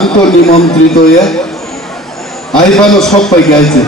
নিমন্ত্রিত আইবানো সব পাই গাইছে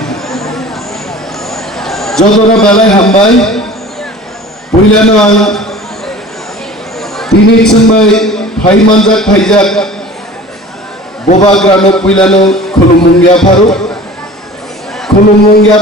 যতটা বেলায় হামবাই পইলানো আং তিনি চুনবাই ফাইমানজাক ফাইজাক বোবা গ্রানো পইলানো খুলুমুঙ্গিয়া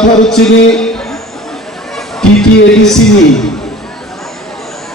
ফারু চিনি টিটিএডিসিনি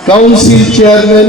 কাউন্সিল চেয়ারম্যান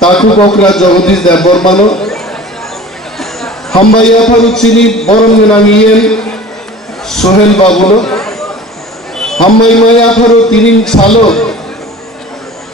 তাকু বকরা জগদীশ দেববর্মানো হামবাইয়া ফারু চিনি বরং নাঙিয়েন সোহেল বাবুলো হামবাই মায়া ফারু তিনি সালো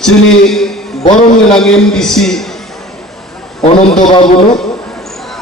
চিনি বরং নাঙিয়েন ডিসি অনন্ত বাবুলো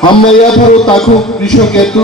হামবাইয়া ফারু তাকু কৃষক এতু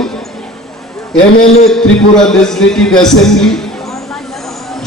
এমএলএ ত্রিপুরা লেজিসলেটিভ অ্যাসেম্বলি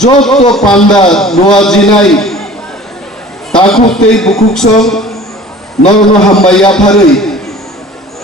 যত পান্ডা নোয়া জিনাই তাকুতেই বুকুকসং নরন হামবাইয়া ফারৈ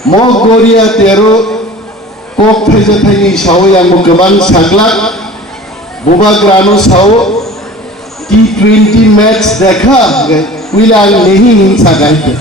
मग गोरिया तेरो कक थाइजा थाइनि सावै आंबो गोबां साग्लाक बुबा ग्रानो साव T20 मैच देखा उइला आं नेहि हिंसा गाइते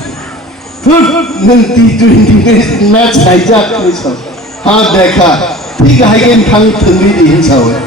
फुट नों T20 मैच नायजा साव हाँ देखा ठीक हाइगेन थां थोंनि दि हिंसावै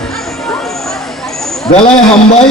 बेलाय हामबाय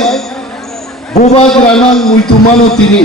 बुबा ग्राना मुइतुमानो तिनि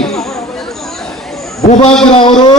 बुबा ग्रावरो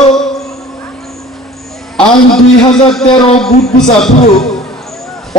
आं 2013 बुट बुसाफु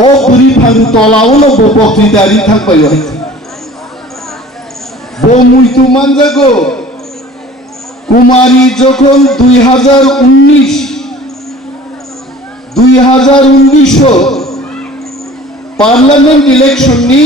ओ बुरी फांगु तलावनो बक्तिदारि थांबाय बो मुइतु मानजागो कुमारी যখন 2019 पार्लामेंट इलेक्शन नि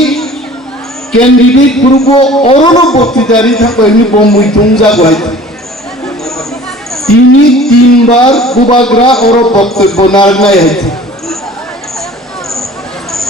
कैंडिडेट ग्रुप अरनो बक्तिदारि थांबाय नि बो मुइतुं जागो তিনি তিনবার বুবাগ্রা ওর বক্তব্য নারনায় হয়েছে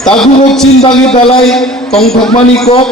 তাকু রকচিন বাগি বেলায় টংথকমানি কক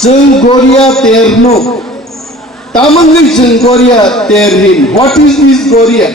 जों गरिया तेरनो तामंगै जों गरिया तेरहिन व्हाट इज दिस गरिया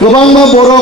गोबांमा बर'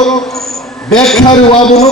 बेखा रुवाबनो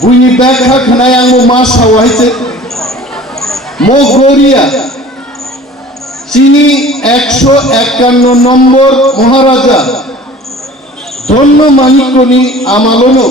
बुइनि बेखा खनाय आंबो मा सावहायसे मो गरिया चीनी 151 नम्बर महाराजा धन्य मानिकनि आमालोनो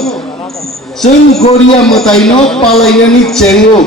जों गरिया मताइनो पालायनानि चेंगो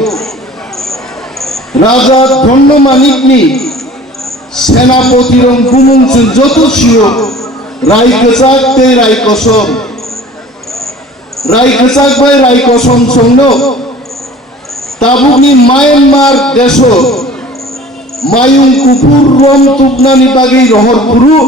राजा धन्य मानिकनि सेनापतिरं बुमुंजों जत सियो रायगोजाक ते रायगोजाक बाय रायकसम संनो ताबुकनि म्यानमार देशो मायुं कुपुर रम तुबनानि बागै रहर पुरु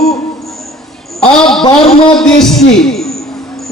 आ बार्मा देशनि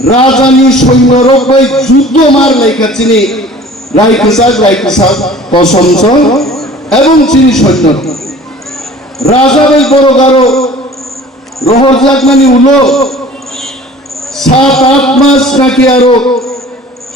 राजानि सैन्य रकबाय युद्ध मार लायखाचिनि रायगोजाक कसमसं एवं चिनि सैन्य राजा बाय बरगारो रहर जागनानि उलो 7-8 मास नाकि आरो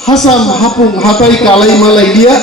हासाम हापुं हाताय कालाय मालाय दिया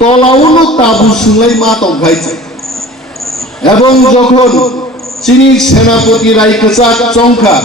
तलावनो ताबु सुंलाय मा तंखायছে এবং যখন চীনি সেনাপতি রায়গোজাক চংখা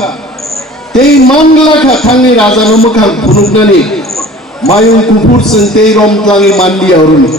তেই মাংলাখা থাংনি রাজানো মোখাं ফুনুगनानि मायुं कुपुर जों तेई रमजांनि मान्दिया हरनि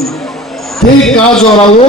तेई काजरावो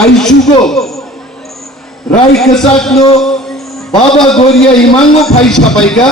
आइचुगो रायगोजाकनो बाबा गरिया इमांगो फाइसा पाइगा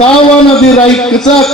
तावाना दे रायगोजाक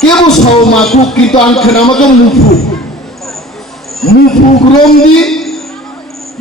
केबो साव माखु किन्तु आं खोनामाखौ मुफुग रमदि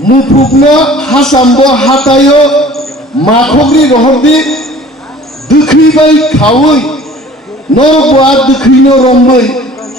मुफुगनो हासामबो हातायो माखगनि रहरदि दुखैबाय खावै नरबा दुखैनो रमबै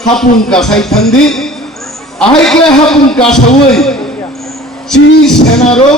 हापुन कासाय थांदि आहायक्लाय हापुन कासावै चीनी सेनारो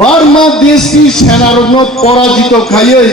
बार्मा देशनि सेनारनो पराजित खायै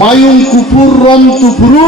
मायुं कुपुर रम तुपुरु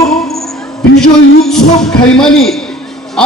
विजय उत्सव खायमानि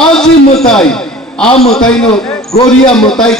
आजि मताय आ मतायनो गरिया मताय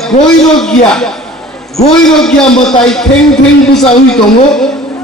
गैरगिया मताय थें थें बुसा हुई दङो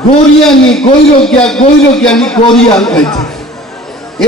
गरियानि गैरगियानि गरिया होनखायছে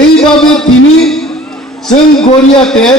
এইভাবে তিনি जों गरिया तेर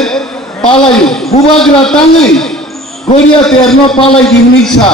पालायो बुबाग्रा ताङै गरिया तेरनो पालाय दिनैसा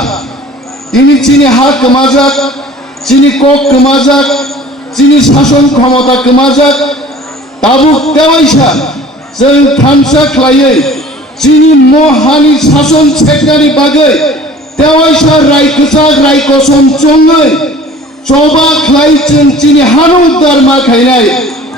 তিনি চিনি हा गोमाजाक চিনি कक गोमाजाक চিনি शासन क्षमता गोमाजाक ताबुक देवायसा जों थामसा ख्लायै চিনি মহানি শাসন সেক্রেটারি বাগে তেওয়াইসা রায় কসাক রায় কসম চঙ্গৈ চবা খ্লাইচেন চিনি হানুদার মা খাইনাই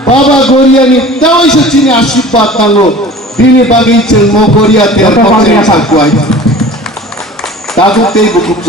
বাবা গরিয়ানি তেওয়াইসা চিনি আশীর্বাদ নাঙ্গো বিনি বাগিচেন মো গরিয়া তের পক্ষে সাকুয়াই তাগুতেই বুকুবজ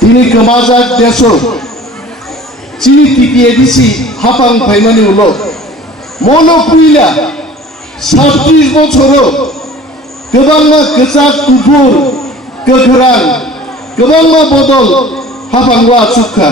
তিনি কমাজাক দেশো চিনি তিতি এডিসি হাপাং ফাইমানি উলো মনো পুইলা 36 বছরও गोबांमा गोजा गुफुर गोख्रों गोबांमा बदल हाफांगो आचुखा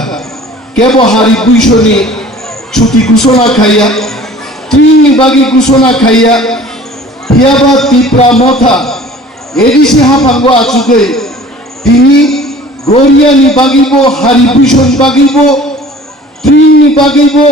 केबो हारि बुइसोनि छुटि घोषणा खाइया त्रिनि बागि घोषणा खाइया हियाबा तिप्रा मथा एडिसि हाफांगो आचुकै तिनि गरियानि बागिबो हारि बुइसोनि बागिबो त्रिनि बागिबो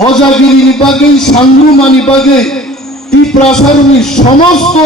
हजागिरिनि बागै सांग्रुमानि बागै तिप्रासारनि समस्त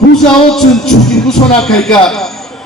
पूजाओ छुटि घोषणा खाइका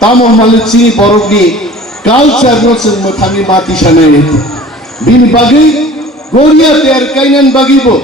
तामो माले चिनी बरफनि कालचार नो जों मोथांनि माति सानाय बिनि बागै गरिया तेर काइनान बागिबो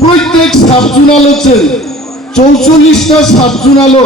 प्रत्येक साबजुनालो जों 44 टा साबजुनालो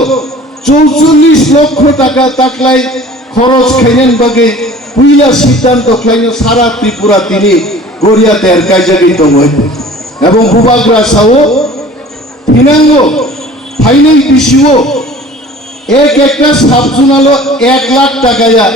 44 लक्ष टाका ताकलाय खरच खाइनान बागै पुइला सिद्धांत खाइनो सारा त्रिपुरा तिनि गरिया तेर काइजागै दङ এবং बुबाग्रा सावो फिनांगो फाइनल बिसिओ एक साबजुनालो 1 लाख टाकाया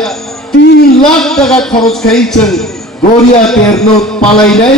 3 लाख टाका खरच खाइचों गरिया तेरनो पालायनाय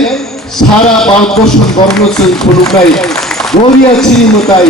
सारा भारतवर्ष गर्नोचों खुलुमनाय गरिया चिनि मताय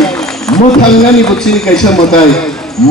मोथांनानि बचिनि काइसा मताय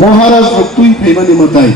महाराज रक्तुइ फैमानि मताय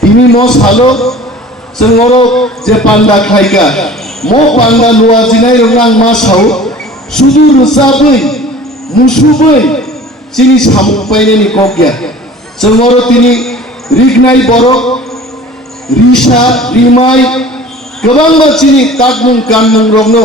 तिनि म सालो जों अरो जे पान्डा खाइगा म पान्डा लुआजिनाय रंनां मा साव सुदु रसाबै मुसुबै चिनि सामु पाइनायनि गग्या जों अरो तिनि रिगनाय बरक रिसा रिमाय गोबां चिनि ताकमुं कानमुं रंनो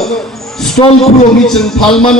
स्टल खुलमि जों फालमान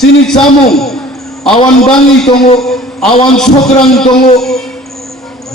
चिनि जामुं आवान बाङि दङ आवान सग्रां दङ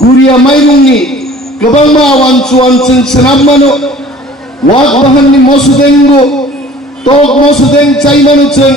गुरिया माइरंनि गोबां आवान चुवान जों सोनाबमानो वाक बाहाननि मसुदेंगो टक मसुदें चाइमानो जों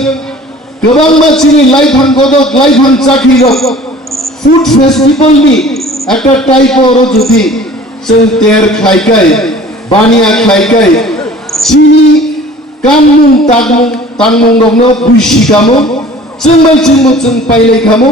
गोबां चिनि लाइफां गदक लाइफां चाखिरक फुड फेस्टिवलनि একটা টাইপ अरो जुदि जों तेर खाइकाय बानिया खाइकाय चिनि काममुं तांमुं रंनो बुइसिगामो जों पाइलायखामो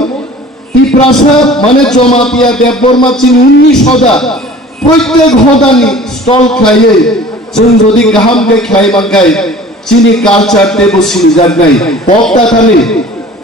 तिप्रासा माने जमातिया देवबर्मा चिनि 19 हदा प्रत्येक हदानि स्टल खाइयै जों जदि गाहाम के खाइबांगाय चिनि कालचार टेबो सिनिजानाय पक्ता थानि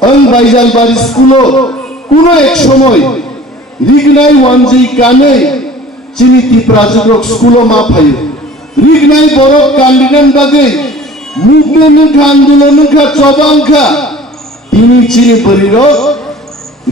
ओं बाइजालबारि स्कुलो कुनो एक समय रिगनाय वानजि कानै चिनि तिप्राजुग्रक स्कुलो मा फायो रिगनाय बरक कान्दिनान बागै मुभमेन्ट आन्दोलन चबांखा तिनि चिनि बरिरो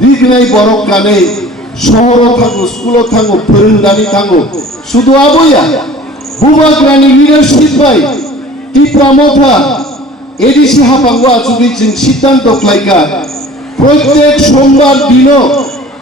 रिगनाय बरक कानै शहर थांगो स्कुलो थांगो फोरोंनानै थांगो शुधु आबैया बुबाग्रानि लिडारशिप बाय तिप्रा मथा एडिसि हाफांगो आचुगै जों सिद्धांत खाइका प्रत्येक सोमबार दिनो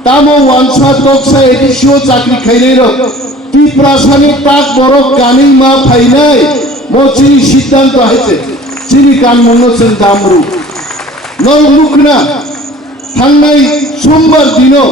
तामो वानसा टक्सा एडिसिओ चाकरी खाइनायरो तिप्रासानि ताक बरक कानै मा फाइनाय म चिनि सिद्धांत हाइसे चिनि कानमुंनो जों दामरु नरमुखना थांनाय सोमबार दिनो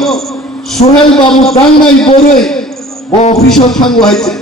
सोहेल बाबू दांनाय बरै ब अफिसाव थांगो हाइसे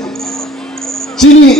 चिनि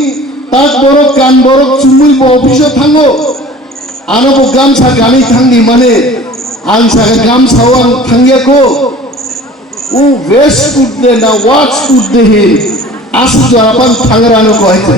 ताक बरक कान बरक चुमुइ ब अफिसाव थांगो आनबो गामसा गानै थांनि माने आं सागा गामसाव आं थांगियाको उ वेस्ट कुदे ना वाच कुदे हे आसु जारापान थांगरानो को हाइसे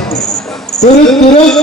तरक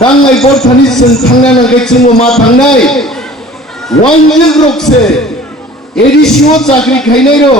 दांनाय बरथानि जों थांनानै गैचोंगो मा थांनाय वानजिग रकसे एडिसिओ चाकरी खाइनायरो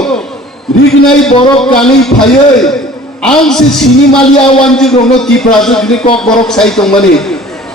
रिगनाय बरक कानै फायै आंसे सिनिमालिया वानजिग रनो तिप्राजुगनि कक बरक साइ दंमानि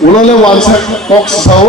उलले वानसा कक साव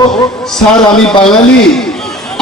सार आमी बाङाली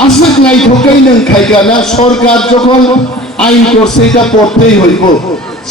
आसक नायथकाय नों खाइगाना सरकार जखन आइन करसेटा पड़तेই হইব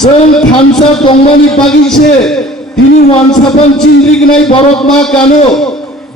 जों थामसा दंमानि बागिसे तिनि वानसापान चिनरिगनाय बरक मा कानो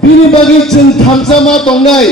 बिनि बागै जों थामसा मा दंनाय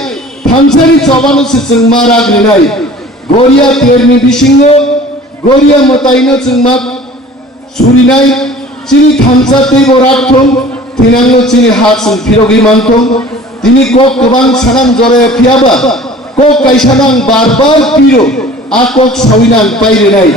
थामसानि जबानोसो जों मा राग्रिनाय गरिया तेरनि बिसिङो गरिया मतायनो जों मा सुरिनाय चिनि थामसा दैबो राखथों थिनांगो चिनि हा जों फिरगै मानथों तिनि कक गोबां सानाम जरे फियाबा kok kaisanang barbar piro akok sawinang pairenai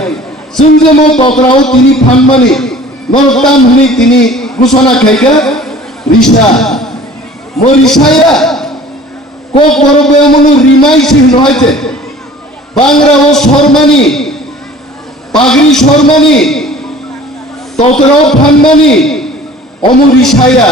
sungje mo tokrao tini phanmani nortam huni tini ghosona khaika risa mo risaya kok borobe monu rimai sin hoite bangra o shormani pagri shormani tokrao phanmani omo risaya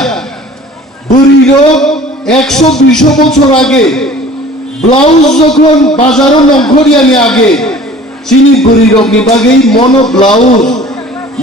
buriro 100-200 বছর আগে blouse যখন বাজারও নগরিয়ানি আগে চিনি বুড়ি রোগনি বাগেই মনো blouse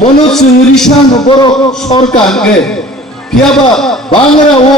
মনো চিংরিসা বড় সরকারকে ফিয়াবা বাংলা ও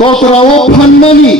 ততরাও ফানমানি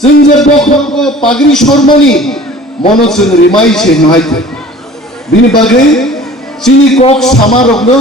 जों जे बखरख पाग्रि शर्मानि मनो जों रिमाइसे नहायते बिनि बागै चिनि कक सामारकनो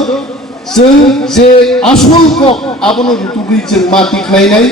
जों जे आसल कक आबनो रुतुगै जों माति खायनाय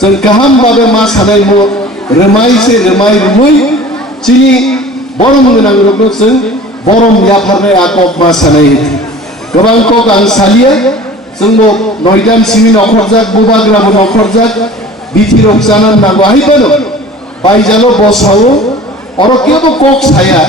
जों गाहाम बाबे मा सानाय मो रिमाइसे रिमाइ रुमै चिनि बरम गोनां रकनो जों बरम याफारनाय आकक मा सानाय गोबां कक आं सालिया जोंबो नयदान सिनि नखरजाक बुबाग्राबो नखरजाक बिथिरक जानान नांगौ आइबानो बायजालो बसावो अरकेबो कक साया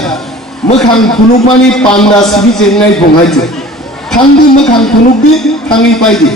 मोखां खुनुकमानि पान्दा सिबि जेंनाय बंहायजे थांदि मोखां खुनुकदि थाङि पाइदि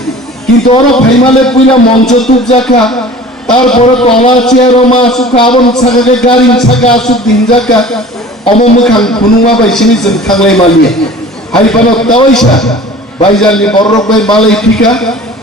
किन्तु अर फाइमाले पुइला मंच तुक जाखा तारपरे तला चेयार मा सुखा आबन साकाके गारि साका सुक दिनजाका अम मोखां खुनुमा बायसिनि जों थांलाय मालिया हाइबानो तावैसा बायजालनि बररक बाय मालाय फिका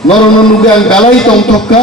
नरन नुगे आं दालाय तंथक्का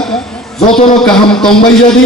जतनो गाहाम तंबाय जादि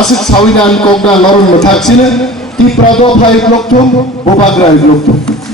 आसिक साविना आन ककना नरन थाक्सिनो ति प्रादो फाइ ब्लकथम बोबाग्रा ब्लकथम